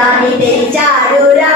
సముద్రాన్ని తెరిచాడురా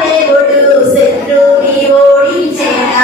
దేవుడు శత్రువుని ఓడించేనా.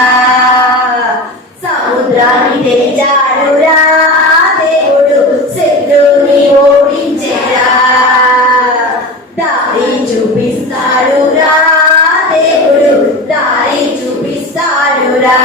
సముద్రాన్ని తెరిచాడురా దేవుడు శత్రువుని ఓడించేనా. దారి చూపిస్తాడురా దేవుడు దారి చూపిస్తాడురా.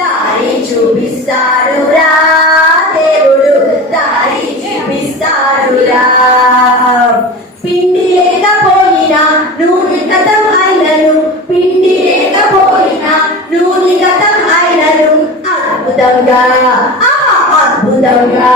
దారి చూపిస్తాడురా దేవుడు దారి చూపిస్తాడురా. పిండి లేకపోయినా నూనె గతం అయినను, పిండి లేకపోయినా నూనె గతం అయినను అద్భుతంగా అద్భుతంగా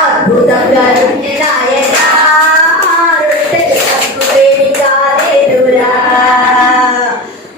అద్భుతంగా రాయనా. రొట్టె కాలేదురా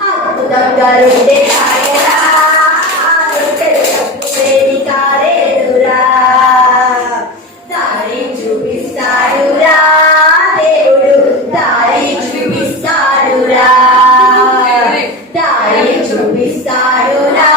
అద్భుతంగా రొట్టె రాయనా. రొట్టె కాలేదురా. దారి చూపిస్తాడురా దేవుడు దారి చూపిస్తాడురా. దారి చూపిస్తాడురా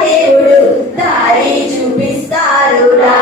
దేవుడు దారి చూపిస్తాడురా.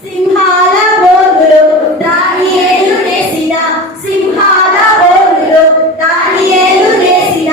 సింహాల బోనులో దానియేలు నేసిన, సింహాల బోనులో దానియేలు నేసిన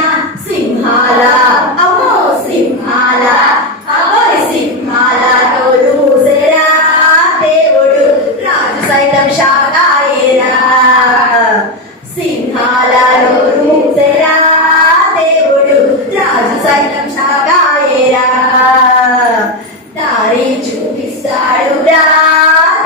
సింహాల అమ్మో సింహాల సింహాల నోరు మూసెరా దేవుడు రాజు సైతం షాకాయేరా. సింహాల నోరు మూసెరా దేవుడు రాజు సైతం షాకాయేరా. దారి చూపిస్తాడురా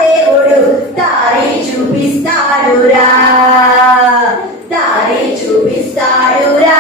దేవుడు దారి చూపిస్తాడురా. దారి చూపిస్తాడురా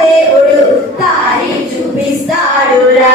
దేవుడు దారి చూపిస్తాడురా.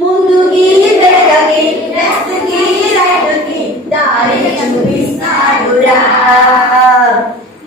ముందుకి వెనకకి లెఫ్ట్కి రైట్కి దారి చూపిస్తాడురా.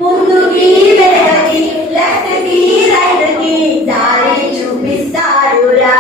ముందుకి వెనకకి లెఫ్ట్కి రైట్కి దారి చూపిస్తాడురా.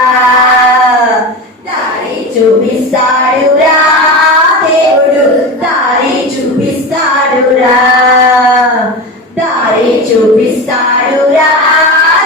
దారి చూపిస్తాడురా దేవుడు దారి చూపిస్తాడురా. దారి చూపిస్తాడురా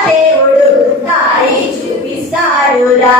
దేవుడు దారి చూపిస్తాడురా.